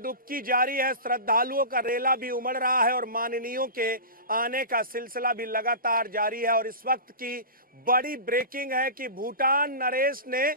डुबकी जारी है, श्रद्धालुओं का रेला भी उमड़ रहा है और माननीयों के आने का सिलसिला भी लगातार जारी है। और इस वक्त की बड़ी ब्रेकिंग है कि भूटान नरेश ने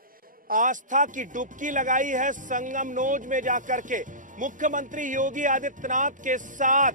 आस्था की डुबकी लगाई है संगम नोज में जाकर के। मुख्यमंत्री योगी आदित्यनाथ के साथ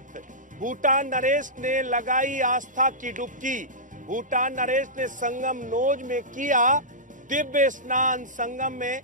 भूटान नरेश ने लगाई आस्था की डुबकी। भूटान नरेश ने संगम नोज में किया दिव्य स्नान, संगम में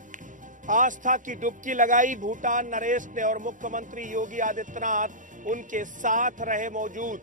आस्था की डुबकी लगाई भूटान नरेश ने और मुख्यमंत्री योगी आदित्यनाथ उनके साथ रहे मौजूद।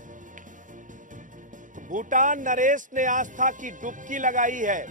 भूटान नरेश ने आस्था की डुबकी लगाई है।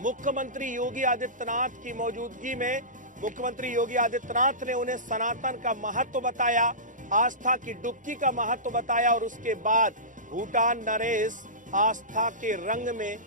मुख्यमंत्री योगी आदित्यनाथ की मौजूदगी में मुख्यमंत्री योगी आदित्यनाथ ने उन्हें सनातन का महत्व बताया, आस्था की डुबकी का महत्व बताया और उसके बाद भूटान नरेश आस्था के रंग में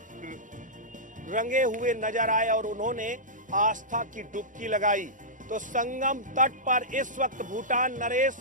रंगे हुए नजर आए और उन्होंने आस्था की डुबकी लगाई। तो संगम तट पर इस वक्त भूटान नरेश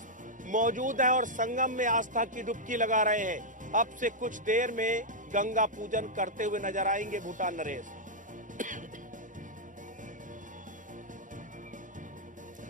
मौजूद हैं और संगम में आस्था की डुबकी लगा रहे हैं। अब से कुछ देर में गंगा पूजन करते हुए नजर आएंगे भूटान नरेश।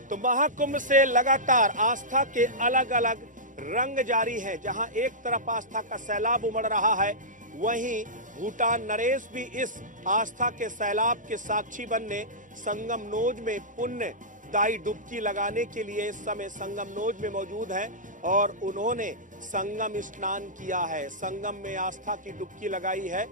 तो महाकुंभ से लगातार आस्था के अलग अलग रंग जारी हैं। जहां एक तरफ आस्था का सैलाब उमड़ रहा है, वहीं भूटान नरेश भी इस आस्था के सैलाब के साक्षी बनने संगम नोज में पुण्यदायी डुबकी लगाने के लिए इस समय संगम नोज में मौजूद हैं और उन्होंने संगम स्नान किया है, संगम में आस्था की डुबकी लगाई है।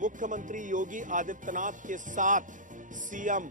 मुख्यमंत्री योगी आदित्यनाथ के साथ सीएम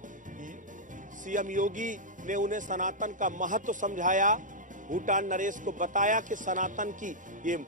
योगी ने उन्हें सनातन का महत्व समझाया। भूटान नरेश को बताया कि सनातन की ये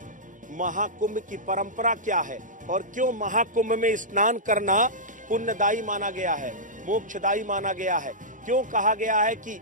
महाकुंभ की परंपरा क्या है और क्यों महाकुंभ में स्नान करना पुण्यदायी माना गया है, मोक्षदायी माना गया है, क्यों कहा गया है कि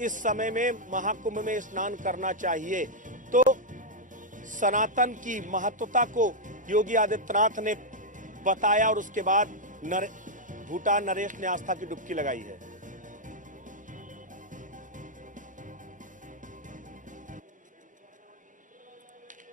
इस समय में महाकुंभ में स्नान करना चाहिए। तो सनातन की महत्वता को योगी आदित्यनाथ ने बताया और उसके बाद भूटान नरेश ने आस्था की डुबकी लगाई है।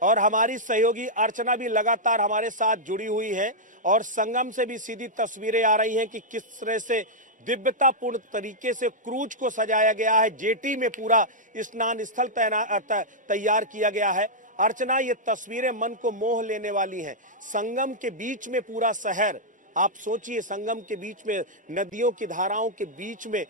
और हमारी सहयोगी अर्चना भी लगातार हमारे साथ जुड़ी हुई है और संगम से भी सीधी तस्वीरें आ रही हैं कि किस तरह से दिव्यतापूर्ण तरीके से क्रूज को सजाया गया है। जेटी में पूरा स्नान स्थल तैयार किया गया है। अर्चना, ये तस्वीरें मन को मोह लेने वाली हैं। संगम के बीच में पूरा शहर, आप सोचिए, संगम के बीच में, नदियों की धाराओं के बीच में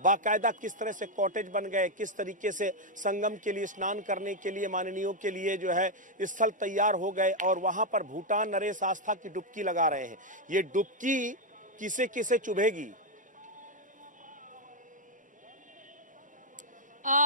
बाकायदा किस तरह से कॉटेज बन गए, किस तरीके से संगम के लिए स्नान करने के लिए माननीयों के लिए जो है स्थल तैयार हो गए और वहां पर भूटान नरेश आस्था की डुबकी लगा रहे हैं। ये डुबकी किसे किसे चुभेगी?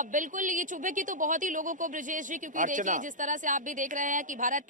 बिल्कुल, ये चुभेगी तो बहुत ही लोगों को ब्रजेश जी, क्योंकि देखिए जिस तरह से आप भी देख रहे हैं कि भारत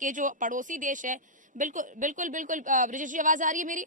के जो पड़ोसी देश है, बिल्कुल बिल्कुल बिल्कुल। ब्रजेश जी, आवाज आ रही है मेरी?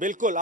बिल्कुल।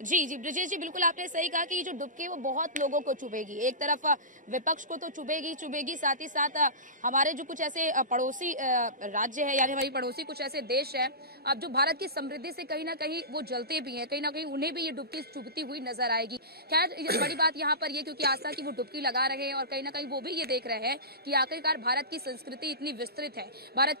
जी जी ब्रजेश जी, बिल्कुल आपने सही कहा कि ये जो डुबकी वो बहुत लोगों को चुभेगी। एक तरफ विपक्ष को तो चुभेगी, साथ ही साथ हमारे जो कुछ ऐसे पड़ोसी राज्य है, यानी हमारी पड़ोसी कुछ ऐसे देश है, अब जो भारत की समृद्धि से कहीं ना कहीं वो जलते भी हैं, कहीं ना कहीं उन्हें भी ये डुबकी चुभती हुई नजर आएगी। खैर, बड़ी बात यहाँ पर ये, क्योंकि आस्था की वो डुबकी लगा रहे हैं और कहीं ना कहीं वो भी ये देख रहे हैं कि आखिरकार भारत की संस्कृति इतनी विस्तृत है, भारत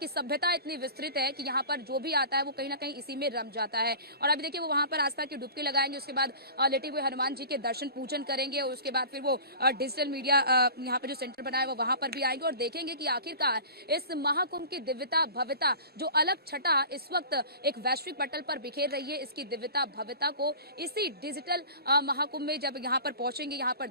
की सभ्यता इतनी विस्तृत है कि यहाँ पर जो भी आता है वो कहीं ना कहीं इसी में रम जाता है। और अभी देखिए वो वहां पर आस्था की डुबकी लगाएंगे, उसके बाद लेटे हुए हनुमान जी के दर्शन पूजन करेंगे और उसके बाद फिर वो डिजिटल मीडिया यहाँ पे जो सेंटर बनाया है वहां पर भी आएंगे और देखेंगे कि आखिरकार इस महाकुंभ की दिव्यता भव्यता जो अलग छटा इस वक्त एक वैश्विक पटल पर बिखेर रही है, इसकी दिव्यता भव्यता को इसी डिजिटल महाकुंभ में जब यहाँ पर पहुंचेंगे, यहाँ पर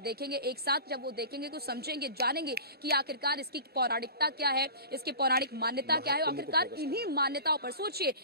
देखेंगे, एक साथ जब वो देखेंगे तो समझेंगे, जानेंगे कि आखिरकार इसकी पौराणिकता क्या है, इसकी पौराणिक मान्यता क्या है। आखिरकार इन्हीं मान्यताओं पर सोचिए,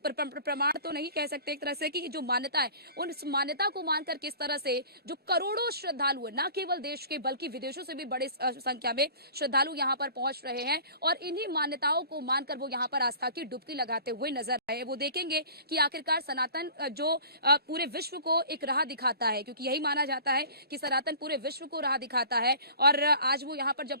प्रमाण तो नहीं कह सकते एक तरह से कि जो मान्यता है, उन मान्यता को मानकर किस तरह से जो करोड़ों श्रद्धालु न केवल देश के बल्कि विदेशों से भी बड़ी संख्या में श्रद्धालु यहाँ पर पहुंच रहे हैं और इन्हीं मान्यताओं को मानकर वो यहाँ पर आस्था की डुबकी लगाते हुए नजर आए। वो देखेंगे कि आखिरकार सनातन जो पूरे विश्व को एक राह दिखाता है, क्योंकि यही माना जाता है कि सनातन पूरे विश्व को राह दिखाता है। और आज वो यहाँ पर जब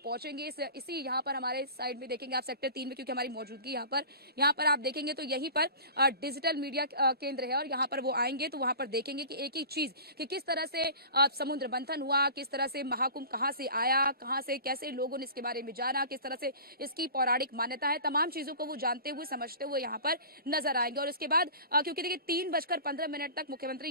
पहुंचेंगे, इसी यहाँ पर हमारे साइड में देखेंगे आप सेक्टर 3 में, क्योंकि हमारी मौजूदगी यहाँ पर आप देखेंगे तो यहीं पर डिजिटल मीडिया केंद्र है और यहाँ पर वो आएंगे तो वहाँ पर देखेंगे कि एक ही चीज कि किस तरह से समुद्र मंथन हुआ, किस तरह से महाकुंभ कहाँ से आया, कहाँ से कैसे लोगों ने इसके बारे में जाना, किस तरह से इसकी पौराणिक मान्यता है, तमाम चीजों को वो जानते हुए समझते हुए यहाँ पर नजर आएंगे। और इसके बाद क्योंकि देखिए 3:15 तक मुख्यमंत्री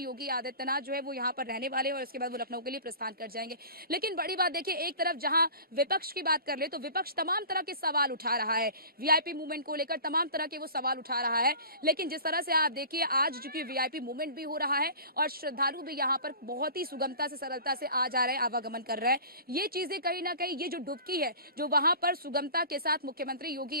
योगी आदित्यनाथ जो है वो यहाँ पर रहने वाले हैं और उसके बाद वो लखनऊ के लिए प्रस्थान कर जाएंगे। लेकिन बड़ी बात देखिए, एक तरफ जहां विपक्ष की बात कर ले तो विपक्ष तमाम तरह के सवाल उठा रहा है, वीआईपी मूवमेंट को लेकर तमाम तरह के वो सवाल उठा रहा है। लेकिन जिस तरह से आप देखिए आज चूंकि वीआईपी मूवमेंट भी हो रहा है और श्रद्धालु भी यहाँ पर बहुत ही सुगमता से सरलता से आ जा रहे हैं, आवागमन कर रहे हैं, ये चीजें कहीं ना कहीं ये जो डुबकी है जो वहां पर सुगमता के साथ मुख्यमंत्री योगी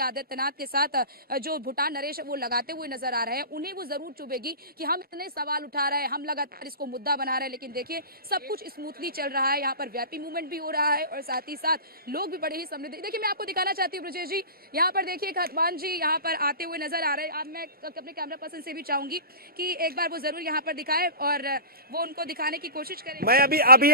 आदित्यनाथ के साथ जो भूटान नरेश वो लगाते हुए नजर आ रहे हैं, उन्हें वो जरूर चुभेगी कि हम इतने सवाल उठा रहे हैं, हम लगातार इसको मुद्दा बना रहे हैं, लेकिन देखिए सब कुछ स्मूथली चल रहा है, यहाँ पर वीआईपी मूवमेंट भी हो रहा है और साथ ही साथ लोग भी बड़े ही समृद्ध। देखिए मैं आपको दिखाना चाहती हूँ ब्रजेश जी, यहाँ पर देखिए हनुमान जी यहाँ पर आते हुए नजर आ रहे हैं। अब मैं अपने कैमरा पर्सन से भी चाहूंगी कि एक बार वो जरूर यहाँ पर दिखाए और वो उनको दिखाने की कोशिश करें। मैं अभी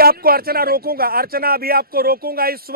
आपको अर्चना रोकूंगा, अर्चना अभी आपको रोकूंगा। इस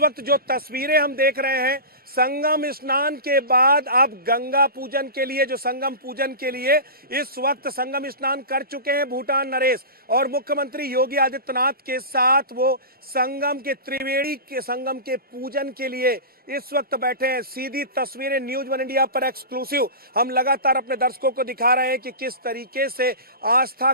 वक्त जो तस्वीरें हम देख रहे हैं संगम स्नान के बाद अब गंगा पूजन के लिए, जो संगम पूजन के लिए इस वक्त संगम स्नान कर चुके हैं भूटान नरेश और मुख्यमंत्री योगी आदित्यनाथ के साथ वो संगम के त्रिवेणी के संगम के पूजन के लिए इस वक्त बैठे हैं। सीधी तस्वीरें न्यूज वन इंडिया पर एक्सक्लूसिव हम लगातार अपने दर्शकों को दिखा रहे हैं कि किस तरीके से आस्था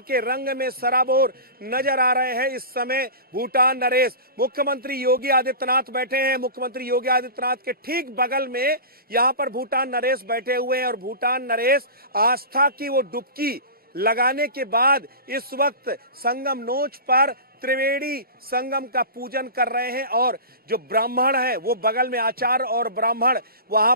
के रंग में सराबोर नजर आ रहे हैं। इस समय भूटान नरेश मुख्यमंत्री योगी आदित्यनाथ बैठे हैं। मुख्यमंत्री योगी आदित्यनाथ के ठीक बगल में यहाँ पर भूटान नरेश बैठे हुए हैं और भूटान नरेश आस्था की वो डुबकी लगाने के बाद इस वक्त संगम नोच पर त्रिवेणी संगम का पूजन कर रहे हैं और जो ब्राह्मण है वो बगल में आचार्य और ब्राह्मण वहां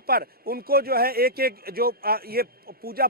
पर उनको जो है एक एक जो ये पूजा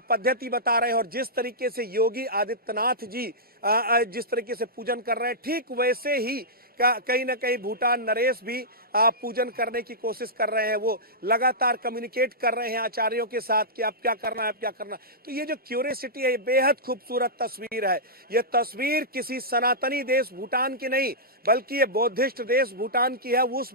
पद्धति बता रहे हैं और जिस तरीके से योगी आदित्यनाथ जी जिस तरीके से पूजन कर रहे हैं ठीक वैसे ही कहीं ना कहीं भूटान नरेश भी पूजन करने की कोशिश कर रहे हैं। वो लगातार कम्युनिकेट कर रहे हैं आचार्यों के साथ कि आप क्या करना है, आप क्या करना। तो ये जो क्यूरियोसिटी है, ये बेहद खूबसूरत तस्वीर है। ये तस्वीर किसी सनातनी देश भूटान की नहीं बल्कि ये बौद्धिस्ट देश भूटान की है, उस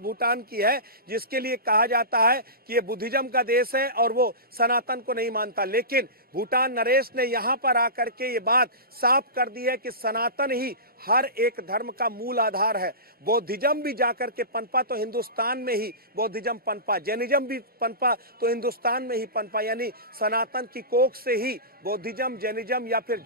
भूटान की है जिसके लिए कहा जाता है कि ये बुद्धिज्म का देश है और वो सनातन को नहीं मानता। लेकिन भूटान नरेश ने यहाँ पर आकर के ये बात साफ कर दी है कि सनातन ही हर एक धर्म का मूल आधार है। बौद्धिज्म भी जाकर के पनपा तो हिंदुस्तान में ही बौद्धिज्म पनपा, जैनिज्म भी पनपा तो हिंदुस्तान में ही पनपा, यानी सनातन की कोख से ही बौद्धिज्म, जैनिज्म या फिर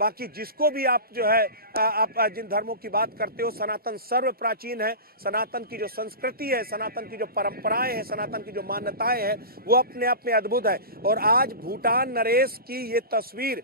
बाकी जिसको भी आप जो है आप जिन धर्मों की बात करते हो, सनातन सर्व प्राचीन है। सनातन की जो संस्कृति है, सनातन की जो परंपराएं हैं, सनातन की जो मान्यताएं हैं वो अपने आप में अद्भुत है। और आज भूटान नरेश की ये तस्वीर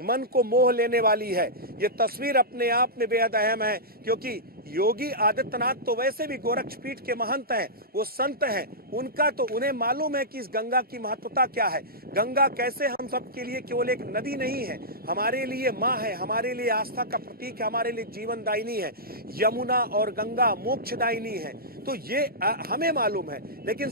मन को मोह लेने वाली है। ये तस्वीर अपने आप में बेहद अहम है क्योंकि योगी आदित्यनाथ तो वैसे भी गोरक्षपीठ के महंत हैं, वो संत हैं, उनका तो उन्हें मालूम है कि इस गंगा की महत्वता क्या है। गंगा कैसे हम सब के लिए केवल एक नदी नहीं है, हमारे लिए माँ है, हमारे लिए आस्था का प्रतीक है, हमारे लिए जीवनदायिनी है। यमुना और गंगा मोक्षदायिनी है। तो ये हमें मालूम है, लेकिन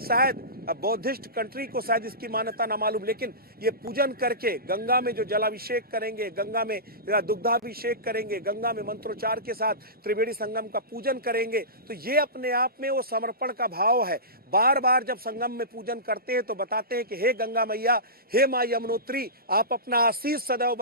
शायद बौद्धिस्ट कंट्री को शायद इसकी मान्यता ना मालूम। लेकिन ये पूजन करके गंगा में जो जलाभिषेक करेंगे, गंगा में दुग्धाभिषेक करेंगे, गंगा में मंत्रोच्चार के साथ त्रिवेणी संगम का पूजन करेंगे, तो ये अपने आप में वो समर्पण का भाव है। बार बार जब संगम में पूजन करते हैं तो बताते हैं कि हे गंगा मैया, हे माँ यमुनोत्री, आप अपना आशीष सदैव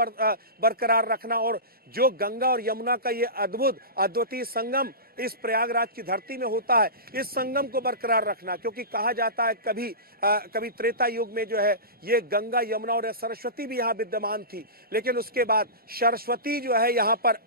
बरकरार रखना। और जो गंगा और यमुना का ये अद्भुत अद्वितीय संगम इस प्रयागराज की धरती में होता है, इस संगम को बरकरार रखना, क्योंकि कहा जाता है कभी त्रेता युग में जो है ये गंगा, यमुना और सरस्वती भी यहाँ विद्यमान थी, लेकिन उसके बाद सरस्वती जो है यहाँ पर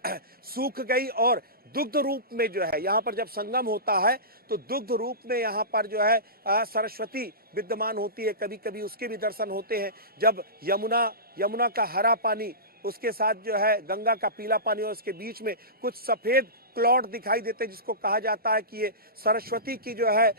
सूख गई और दुग्ध रूप में जो है यहाँ पर जब संगम होता है तो दुग्ध रूप में यहाँ पर जो है सरस्वती विद्यमान होती है। कभी कभी उसके भी दर्शन होते हैं जब यमुना का हरा पानी, उसके साथ जो है गंगा का पीला पानी और उसके बीच में कुछ सफेद क्लॉट दिखाई देते हैं, जिसको कहा जाता है कि ये सरस्वती की जो है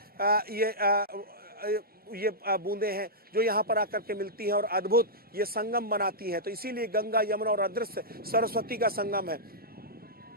ये बूंदे हैं जो यहाँ पर आकर के मिलती हैं और अद्भुत ये संगम बनाती हैं। तो इसीलिए गंगा, यमुना और अदृश्य सरस्वती का संगम है।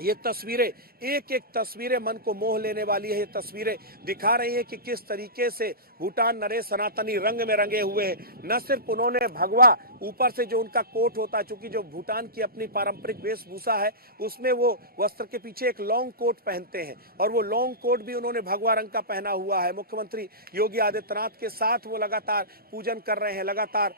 ये तस्वीरें एक एक तस्वीरें मन को मोह लेने वाली है। ये तस्वीरें दिखा रही हैं कि किस तरीके से भूटान नरेश सनातनी रंग में रंगे हुए हैं। न सिर्फ उन्होंने भगवा ऊपर से जो उनका कोट होता है, चूंकि जो भूटान की अपनी पारंपरिक वेशभूषा है उसमें वो वस्त्र के पीछे एक लॉन्ग कोट पहनते हैं और वो लॉन्ग कोट भी उन्होंने भगवा रंग का पहना हुआ है। मुख्यमंत्री योगी आदित्यनाथ के साथ वो लगातार पूजन कर रहे हैं, लगातार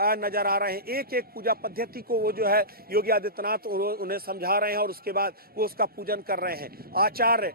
नजर आ रहे हैं। एक एक पूजा पद्धति को वो जो है योगी आदित्यनाथ उन्हें समझा रहे हैं और उसके बाद वो उसका पूजन कर रहे हैं। आचार्य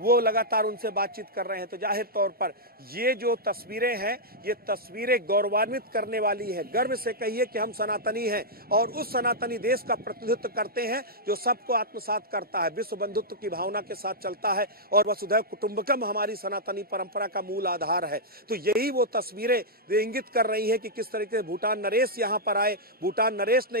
वो लगातार उनसे बातचीत कर रहे हैं। तो जाहिर तौर पर ये जो तस्वीरें हैं, ये तस्वीरें गौरवान्वित करने वाली है। गर्व से कहिए कि हम सनातनी हैं और उस सनातनी देश का प्रतिनिधित्व करते हैं जो सबको आत्मसात करता है, विश्व बंधुत्व की भावना के साथ चलता है और वसुधैव कुटुंबकम हमारी सनातनी परंपरा का मूल आधार है। तो यही वो तस्वीरें इंगित कर रही है कि किस तरीके से भूटान नरेश यहाँ पर आए। भूटान नरेश ने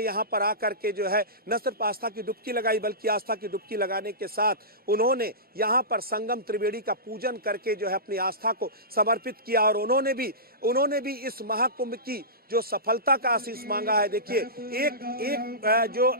यहाँ पर आकर के जो है न सिर्फ आस्था की डुबकी लगाई, बल्कि आस्था की डुबकी लगाने के साथ उन्होंने यहाँ पर संगम त्रिवेणी का पूजन करके जो है अपनी आस्था को समर्पित किया और उन्होंने भी इस महाकुंभ की जो सफलता का आशीष मांगा है। देखिए एक जो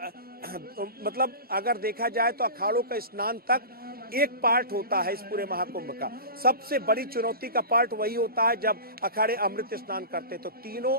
मतलब अगर देखा जाए तो अखाड़ों का स्नान तक एक पार्ट होता है इस पूरे महाकुंभ का। सबसे बड़ी चुनौती का पार्ट वही होता है जब अखाड़े अमृत स्नान करते हैं। तो तीनों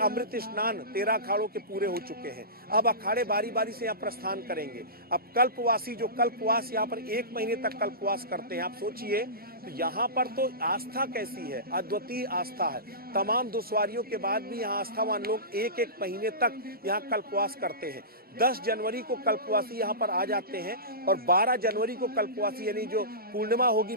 अमृत स्नान 13 अखाड़ों के पूरे हो चुके हैं। अब अखाड़े बारी बारी से यहाँ प्रस्थान करेंगे। अब कल्पवासी जो कल्पवास यहाँ पर 1 महीने तक कल्पवास करते हैं, आप सोचिए तो यहाँ पर तो आस्था कैसी है, अद्वितीय आस्था है। तमाम दुश्वारियों के बाद भी यहाँ आस्थावान लोग 1-1 महीने तक यहाँ कल्पवास करते हैं। 10 जनवरी को कल्पवासी यहाँ पर आ जाते हैं और 12 जनवरी को कल्पवासी यानी जो पूर्णिमा होगी,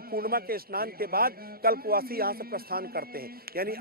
पूर्णिमा के स्नान के बाद कल्पवासी यहाँ से प्रस्थान करते हैं। यानी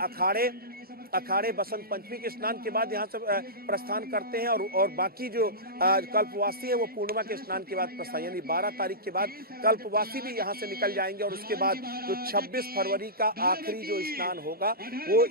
अखाड़े बसंत पंचमी के स्नान के बाद यहाँ से प्रस्थान करते हैं और बाकी जो कल्पवासी है वो पूर्णिमा के स्नान के बाद प्रस्थान, यानी 12 तारीख के बाद कल्पवासी भी यहाँ से निकल जाएंगे और उसके बाद जो 26 फरवरी का आखिरी जो स्नान होगा वो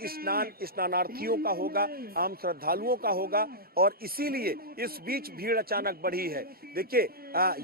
स्नानार्थियों का होगा, आम श्रद्धालुओं का होगा। और इसीलिए इस बीच भीड़ अचानक बढ़ी है। देखिए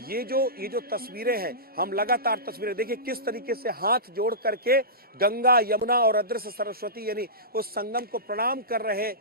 ये जो तस्वीरें हैं, हम लगातार तस्वीरें देखिए किस तरीके से हाथ जोड़ करके गंगा, यमुना और अदृश्य सरस्वती यानी उस संगम को प्रणाम कर रहे हैं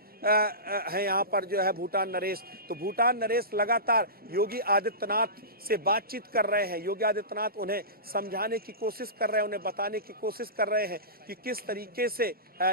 यहाँ पर जो है भूटान नरेश। तो भूटान नरेश लगातार योगी आदित्यनाथ से बातचीत कर रहे हैं। योगी आदित्यनाथ उन्हें समझाने की कोशिश कर रहे हैं, उन्हें बताने की कोशिश कर रहे हैं कि किस तरीके से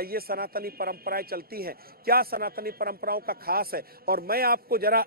ये सनातनी परंपराएं चलती हैं, क्या सनातनी परंपराओं का खास है। और मैं आपको जरा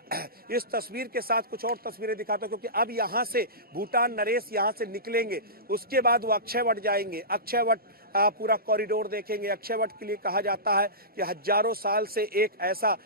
इस तस्वीर के साथ कुछ और तस्वीरें दिखाता हूं, क्योंकि अब यहाँ से भूटान नरेश यहाँ से निकलेंगे, उसके बाद वो अक्षय वट जाएंगे। अक्षय वट पूरा कॉरिडोर देखेंगे। अक्षय वट के लिए कहा जाता है कि हजारों साल से एक ऐसा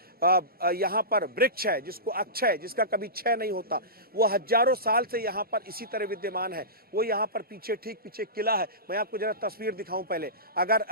यहाँ पर वृक्ष है जिसको अक्षय, जिसका कभी क्षय नहीं होता, वो हजारों साल से यहाँ पर इसी तरह विद्यमान है। वो यहाँ पर ठीक पीछे किला है। मैं आपको जरा तस्वीर दिखाऊं पहले। अगर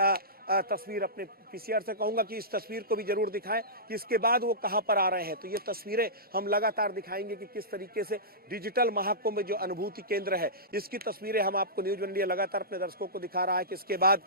तस्वीर अपने पीसीआर से कहूंगा कि इस तस्वीर को भी जरूर दिखाएं कि इसके बाद वो कहां पर आ रहे हैं। तो ये तस्वीरें हम लगातार दिखाएंगे कि किस तरीके से डिजिटल महाकुंभ जो अनुभूति केंद्र है, इसकी तस्वीरें हम आपको न्यूज इंडिया लगातार अपने दर्शकों को दिखा रहा है कि इसके बाद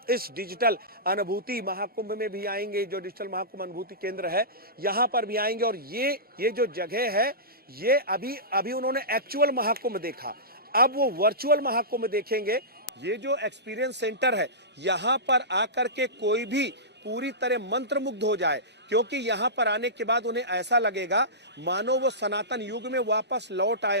इस डिजिटल अनुभूति महाकुंभ में भी आएंगे। जो डिजिटल महाकुंभ अनुभूति केंद्र है यहाँ पर भी आएंगे। और ये जो जगह है, ये अभी उन्होंने एक्चुअल महाकुंभ देखा, अब वो वर्चुअल महाकुंभ देखेंगे। ये जो एक्सपीरियंस सेंटर है, यहाँ पर आकर के कोई भी पूरी तरह मंत्रमुग्ध हो जाए, क्योंकि यहाँ पर आने के बाद उन्हें ऐसा लगेगा मानो वो सनातन युग में वापस लौट आए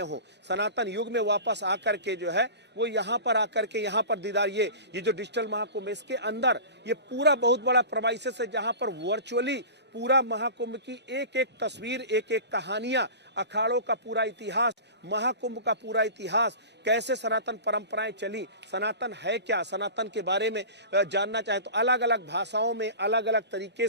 हो। सनातन युग में वापस आकर के जो है वो यहाँ पर आकर के यहाँ पर दीदार, ये जो डिजिटल महाकुंभ, इसके अंदर ये पूरा बहुत बड़ा प्रमाइसेस है जहाँ पर वर्चुअली पूरा महाकुंभ की एक एक तस्वीर, एक एक कहानियां, अखाड़ों का पूरा इतिहास, महाकुंभ का पूरा इतिहास, कैसे सनातन परंपराएं चली, सनातन है क्या, सनातन के बारे में जानना चाहे तो अलग अलग भाषाओं में अलग अलग तरीके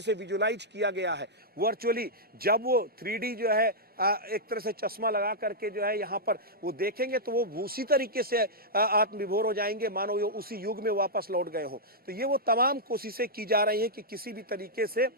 से विजुलाइज किया गया है वर्चुअली। जब वो 3D जो है एक तरह से चश्मा लगा करके जो है यहाँ पर वो देखेंगे तो वो उसी तरीके से आत्मविभोर हो जाएंगे मानो वो उसी युग में वापस लौट गए हो। तो ये वो तमाम कोशिशें की जा रही हैं कि किसी भी तरीके से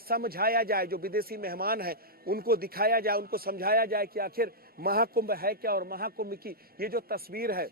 समझाया जाए, जो विदेशी मेहमान हैं उनको दिखाया जाए, उनको समझाया जाए कि आखिर महाकुंभ है क्या। और महाकुंभ की ये जो तस्वीर है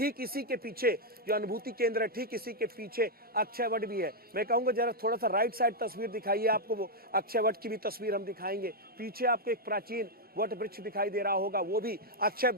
ठीक इसी के पीछे जो अनुभूति केंद्र है, ठीक इसी के पीछे अक्षय वट भी है। मैं कहूंगा जरा थोड़ा सा राइट साइड तस्वीर दिखाइए, आपको वो अक्षय वट की भी तस्वीर हम दिखाएंगे। पीछे आपको एक प्राचीन वट वृक्ष दिखाई दे रहा होगा, वो भी अक्षय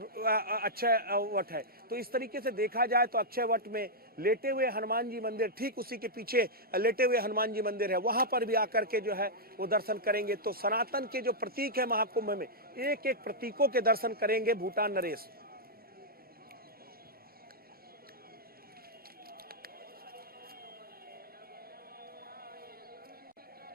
वट है। तो इस तरीके से देखा जाए तो अक्षय वट में लेटे हुए हनुमान जी मंदिर, ठीक उसी के पीछे लेटे हुए हनुमान जी मंदिर है, वहां पर भी आकर के जो है वो दर्शन करेंगे। तो सनातन के जो प्रतीक है महाकुंभ में, एक एक प्रतीकों के दर्शन करेंगे भूटान नरेश।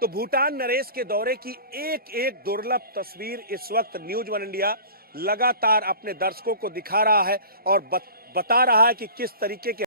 तो भूटान नरेश के दौरे की एक एक दुर्लभ तस्वीर इस वक्त न्यूज वन इंडिया लगातार अपने दर्शकों को दिखा रहा है और बता रहा है कि किस तरीके के